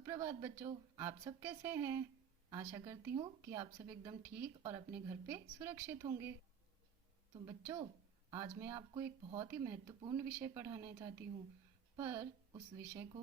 सुप्रभात बच्चों, आप सब कैसे हैं? आशा करती हूँ कि आप सब एकदम ठीक और अपने घर पे सुरक्षित होंगे। तो बच्चों, आज मैं आपको एक बहुत ही महत्वपूर्ण विषय पढ़ाना चाहती हूँ। पर उस विषय को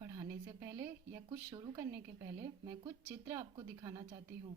पढ़ाने से पहले या कुछ शुरू करने के पहले मैं कुछ चित्र आपको दिखाना चाहती हूँ,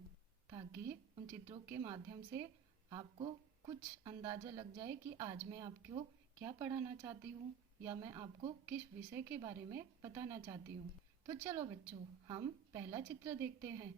ताकि उन चित्रों के माध्यम से आपको कुछ अंदाज़ा लग जाए कि आज मैं आपको क्या पढ़ाना चाहती हूँ या मैं आपको किस विषय के बारे में बताना चाहती हूँ। तो चलो बच्चों, हम पहला चित्र देखते हैं।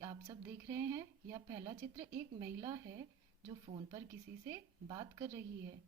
आप सब देख रहे हैं, यह पहला चित्र एक महिला है जो फ़ोन पर किसी से बात कर रही है।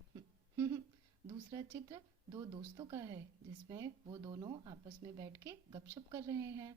दूसरा चित्र दो दोस्तों का है जिसमें वो दोनों आपस में बैठ के गपशप कर रहे हैं।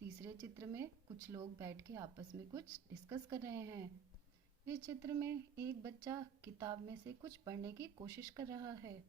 तीसरे चित्र में कुछ लोग बैठ के आपस में कुछ डिस्कस कर रहे हैं। इस चित्र में एक बच्चा किताब में से कुछ पढ़ने की कोशिश कर रहा है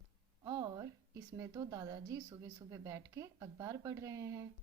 और इसमें तो दादाजी सुबह सुबह बैठ के अखबार पढ़ रहे हैं।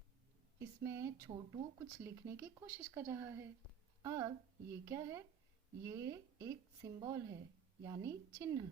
इसमें छोटू कुछ लिखने की कोशिश कर रहा है। अब ये क्या है? ये एक सिंबल है, यानी चिन्ह।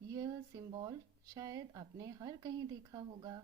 यह सिंबल शायद आपने हर कहीं देखा होगा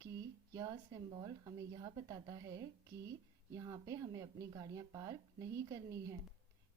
कि यह सिंबल हमें यह बताता है कि यहाँ पे हमें अपनी गाड़ियाँ पार्क नहीं करनी है।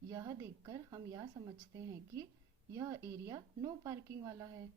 यह देखकर हम यह समझते हैं कि यह एरिया नो पार्किंग वाला है।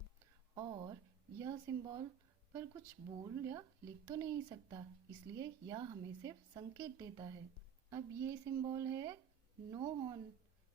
और यह सिंबल पर कुछ बोल या लिख तो नहीं सकता, इसलिए यह हमें सिर्फ संकेत देता है। अब ये सिंबल है नो हॉर्न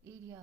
एरिया,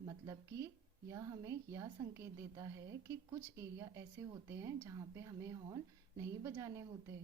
मतलब कि यह हमें यह संकेत देता है कि कुछ एरिया ऐसे होते हैं जहाँ पे हमें हॉर्न नहीं बजाने होते,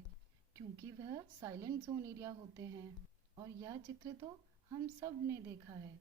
क्योंकि वह साइलेंट जोन एरिया होते हैं। और यह चित्र तो हम सब ने देखा है,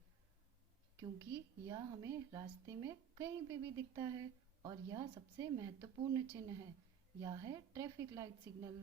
क्योंकि यह हमें रास्ते में कहीं पे भी दिखता है। और यह सबसे महत्वपूर्ण चिन्ह है। यह है ट्रैफिक लाइट सिग्नल,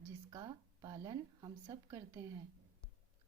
जिसका पालन हम सब करते हैं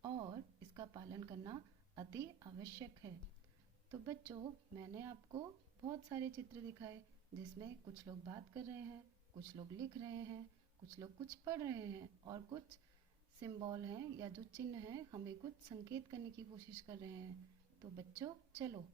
और इसका पालन करना अति आवश्यक है। तो बच्चों, मैंने आपको बहुत सारे चित्र दिखाए जिसमें कुछ लोग बात कर रहे हैं, कुछ लोग लिख रहे हैं, कुछ लोग कुछ पढ़ रहे हैं और कुछ सिंबल हैं या जो चिन्ह हैं हमें कुछ संकेत करने की कोशिश कर रहे हैं। तो बच्चों, चलो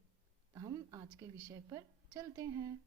हम आज के विषय पर चलते हैं।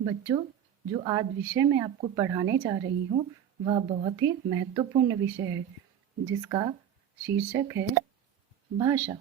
बच्चों, जो आज विषय मैं आपको पढ़ाने जा रही हूँ वह बहुत ही महत्वपूर्ण विषय है, जिसका शीर्षक है भाषा।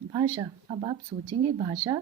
भाषा। अब आप सोचेंगे भाषा,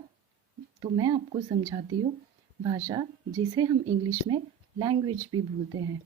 तो मैं आपको समझाती हूँ। भाषा, जिसे हम इंग्लिश में लैंग्वेज भी बोलते हैं।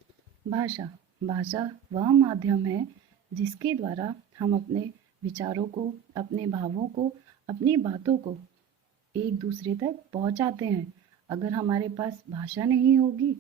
भाषा भाषा वह माध्यम है जिसके द्वारा हम अपने विचारों को, अपने भावों को, अपनी बातों को एक दूसरे तक पहुंचाते हैं। अगर हमारे पास भाषा नहीं होगी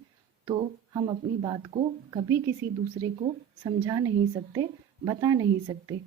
तो हम अपनी बात को कभी किसी दूसरे को समझा नहीं सकते, बता नहीं सकते।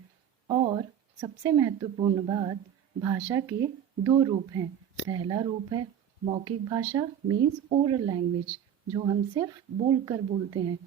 और सबसे महत्वपूर्ण बात, भाषा के दो रूप हैं। पहला रूप है मौखिक भाषा, मीन्स ओरल लैंग्वेज, जो हम सिर्फ बोलकर बोलते हैं।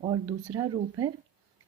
और दूसरा रूप है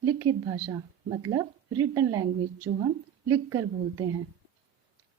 लिखित भाषा, मतलब रिटन लैंग्वेज, जो हम लिखकर बोलते हैं।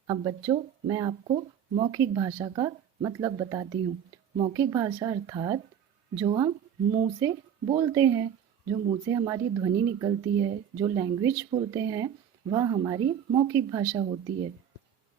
अब बच्चों, मैं आपको मौखिक भाषा का मतलब बताती हूँ। मौखिक भाषा अर्थात जो हम मुंह से बोलते हैं, जो मुंह से हमारी ध्वनि निकलती है, जो लैंग्वेज बोलते हैं, वह हमारी मौखिक भाषा होती है।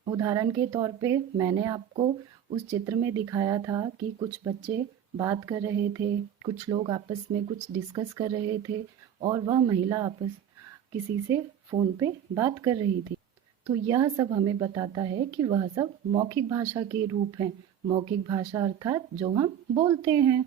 उदाहरण के तौर पे मैंने आपको उस चित्र में दिखाया था कि कुछ बच्चे बात कर रहे थे, कुछ लोग आपस में कुछ डिस्कस कर रहे थे और वह महिला आपस किसी से फ़ोन पे बात कर रही थी। तो यह सब हमें बताता है कि वह सब मौखिक भाषा के रूप हैं। मौखिक भाषा अर्थात जो हम बोलते हैं।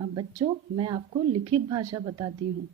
अब बच्चों, मैं आपको लिखित भाषा बताती हूँ।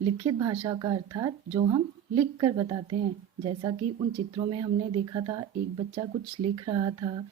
लिखित भाषा का अर्थात जो हम लिख कर बताते हैं। जैसा कि उन चित्रों में हमने देखा था, एक बच्चा कुछ लिख रहा था,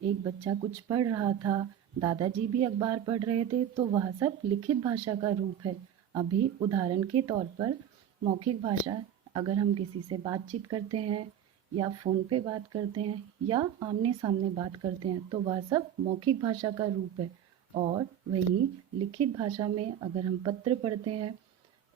एक बच्चा कुछ पढ़ रहा था, दादाजी भी अखबार पढ़ रहे थे, तो वह सब लिखित भाषा का रूप है। अभी उदाहरण के तौर पर मौखिक भाषा, अगर हम किसी से बातचीत करते हैं या फ़ोन पे बात करते हैं या आमने सामने बात करते हैं, तो वह सब मौखिक भाषा का रूप है। और वहीं लिखित भाषा में अगर हम पत्र पढ़ते हैं,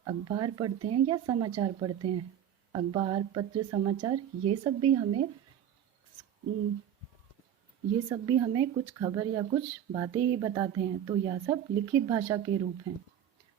अखबार पढ़ते हैं या समाचार पढ़ते हैं, अखबार, पत्र, समाचार, ये सब भी हमें कुछ खबर या कुछ बातें ही बताते हैं। तो यह सब लिखित भाषा के रूप हैं।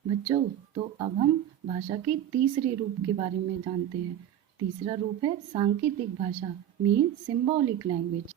बच्चों, तो अब हम भाषा के तीसरे रूप के बारे में जानते हैं। तीसरा रूप है सांकेतिक भाषा, means symbolic language.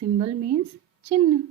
Symbol means चिन्ह।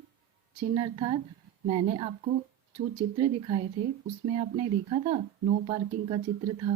चिन्ह अर्थात मैंने आपको जो चित्र दिखाए थे उसमें आपने देखा था नो पार्किंग का चित्र था,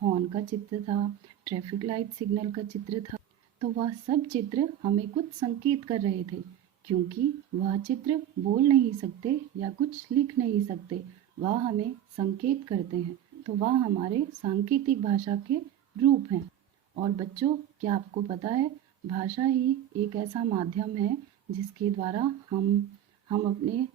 हॉर्न का चित्र था, ट्रैफिक लाइट सिग्नल का चित्र था। तो वह सब चित्र हमें कुछ संकेत कर रहे थे, क्योंकि वह चित्र बोल नहीं सकते या कुछ लिख नहीं सकते, वह हमें संकेत करते हैं। तो वह हमारे सांकेतिक भाषा के रूप हैं। और बच्चों, क्या आपको पता है, भाषा ही एक ऐसा माध्यम है जिसके द्वारा हम अपने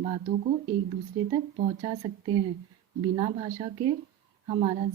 बातों को एक दूसरे तक पहुंचा सकते हैं। बिना भाषा के हमारा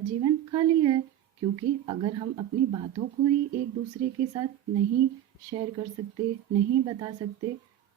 जीवन खाली है, क्योंकि अगर हम अपनी बातों को ही एक दूसरे के साथ नहीं शेयर कर सकते, नहीं बता सकते,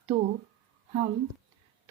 तो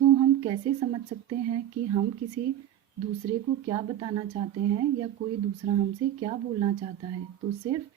हम कैसे समझ सकते हैं कि हम किसी दूसरे को क्या बताना चाहते हैं या कोई दूसरा हमसे क्या बोलना चाहता है। तो सिर्फ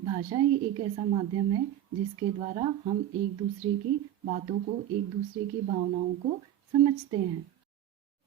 भाषा ही एक ऐसा माध्यम है जिसके द्वारा हम एक दूसरे की बातों को, एक दूसरे की भावनाओं को समझते हैं।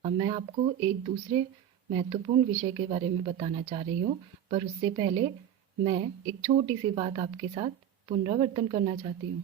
अब मैं आपको एक दूसरे महत्वपूर्ण विषय के बारे में बताना चाह रही हूँ, पर उससे पहले मैं एक छोटी सी बात आपके साथ पुनरावर्तन करना चाहती हूँ।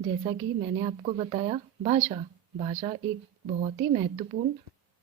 जैसा कि मैंने आपको बताया, भाषा एक बहुत ही महत्वपूर्ण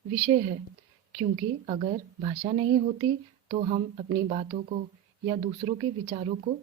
विषय है, क्योंकि अगर भाषा नहीं होती तो हम अपनी बातों को या दूसरों के विचारों को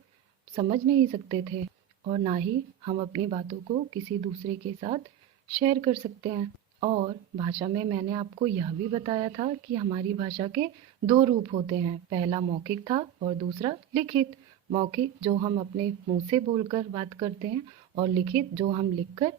समझ नहीं सकते थे, और ना ही हम अपनी बातों को किसी दूसरे के साथ शेयर कर सकते हैं। और भाषा में मैंने आपको यह भी बताया था कि हमारी भाषा के दो रूप होते हैं, पहला मौखिक था और दूसरा लिखित। मौखिक जो हम अपने मुंह से बोलकर बात करते हैं, और लिखित जो हम लिखकर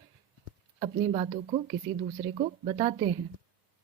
अपनी बातों को किसी दूसरे को बताते हैं।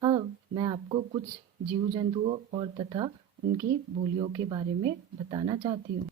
अब मैं आपको कुछ जीव जंतुओं और तथा उनकी बोलियों के बारे में बताना चाहती हूँ।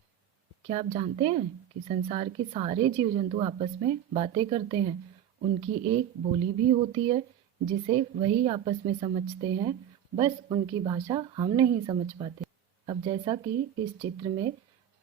क्या आप जानते हैं कि संसार के सारे जीव जंतु आपस में बातें करते हैं? उनकी एक बोली भी होती है जिसे वही आपस में समझते हैं, बस उनकी भाषा हम नहीं समझ पाते। अब जैसा कि इस चित्र में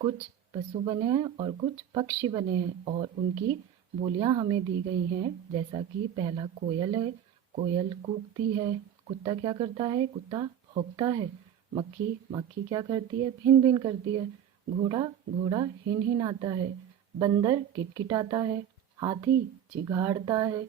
कुछ पशु बने हैं और कुछ पक्षी बने हैं, और उनकी बोलियां हमें दी गई हैं। जैसा कि पहला कोयल है, कोयल कूकती है। कुत्ता क्या करता है? कुत्ता भौंकता है। मक्खी क्या करती है? भिन भिन करती है। घोड़ा हिन हिन आता है। बंदर किटकिटाता है। हाथी चिघाड़ता है।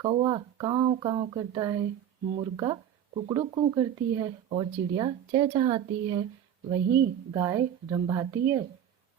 कौवा काँव काँव करता है। मुर्गा कुकड़ू करती है और चिड़िया चहचहाती है। वहीं गाय रंभाती है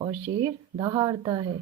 और शेर दहाड़ता है।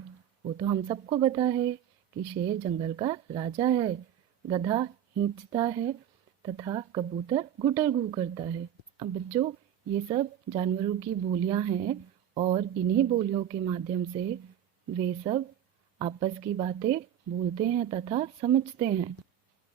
वो तो हम सबको पता है कि शेर जंगल का राजा है। गधा खींचता है तथा कबूतर गुटर गू करता है। अब बच्चों, ये सब जानवरों की बोलियां हैं, और इन्हीं बोलियों के माध्यम से वे सब आपस की बातें बोलते हैं तथा समझते हैं।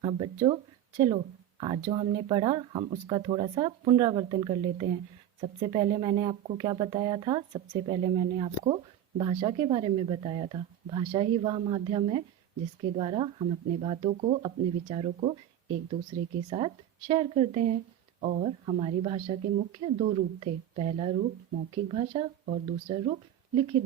अब बच्चों, चलो आज जो हमने पढ़ा हम उसका थोड़ा सा पुनरावर्तन कर लेते हैं। सबसे पहले मैंने आपको क्या बताया था? सबसे पहले मैंने आपको भाषा के बारे में बताया था। भाषा ही वह माध्यम है जिसके द्वारा हम अपनी बातों को, अपने विचारों को एक दूसरे के साथ शेयर करते हैं। और हमारी भाषा के मुख्य दो रूप थे, पहला रूप मौखिक भाषा और दूसरा रूप लिखित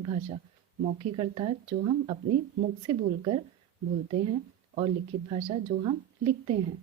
भाषा। मौखिक अर्थात जो हम अपनी मुख से बोलकर बोलते हैं, और लिखित भाषा जो हम लिखते हैं।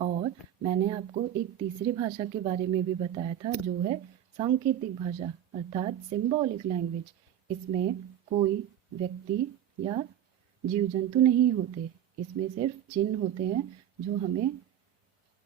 और मैंने आपको एक तीसरी भाषा के बारे में भी बताया था, जो है सांकेतिक भाषा अर्थात सिंबॉलिक लैंग्वेज। इसमें कोई व्यक्ति या जीव जंतु नहीं होते, इसमें सिर्फ चिन्ह होते हैं जो हमें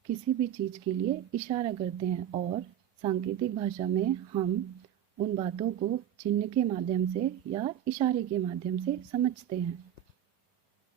किसी भी चीज़ के लिए इशारा करते हैं। और सांकेतिक भाषा में हम उन बातों को चिन्ह के माध्यम से या इशारे के माध्यम से समझते हैं।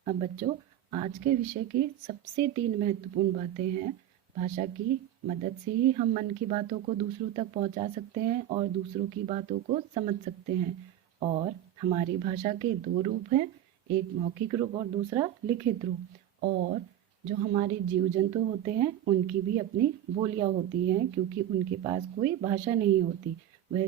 अब बच्चों, आज के विषय की सबसे 3 महत्वपूर्ण बातें हैं। भाषा की मदद से ही हम मन की बातों को दूसरों तक पहुंचा सकते हैं और दूसरों की बातों को समझ सकते हैं। और हमारी भाषा के 2 रूप हैं, एक मौखिक रूप और दूसरा लिखित रूप। और जो हमारे जीव जंतु होते हैं उनकी भी अपनी बोलियां होती हैं, क्योंकि उनके पास कोई भाषा नहीं होती, वह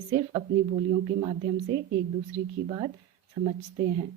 सिर्फ अपनी बोलियों के माध्यम से एक दूसरे की बात समझते हैं।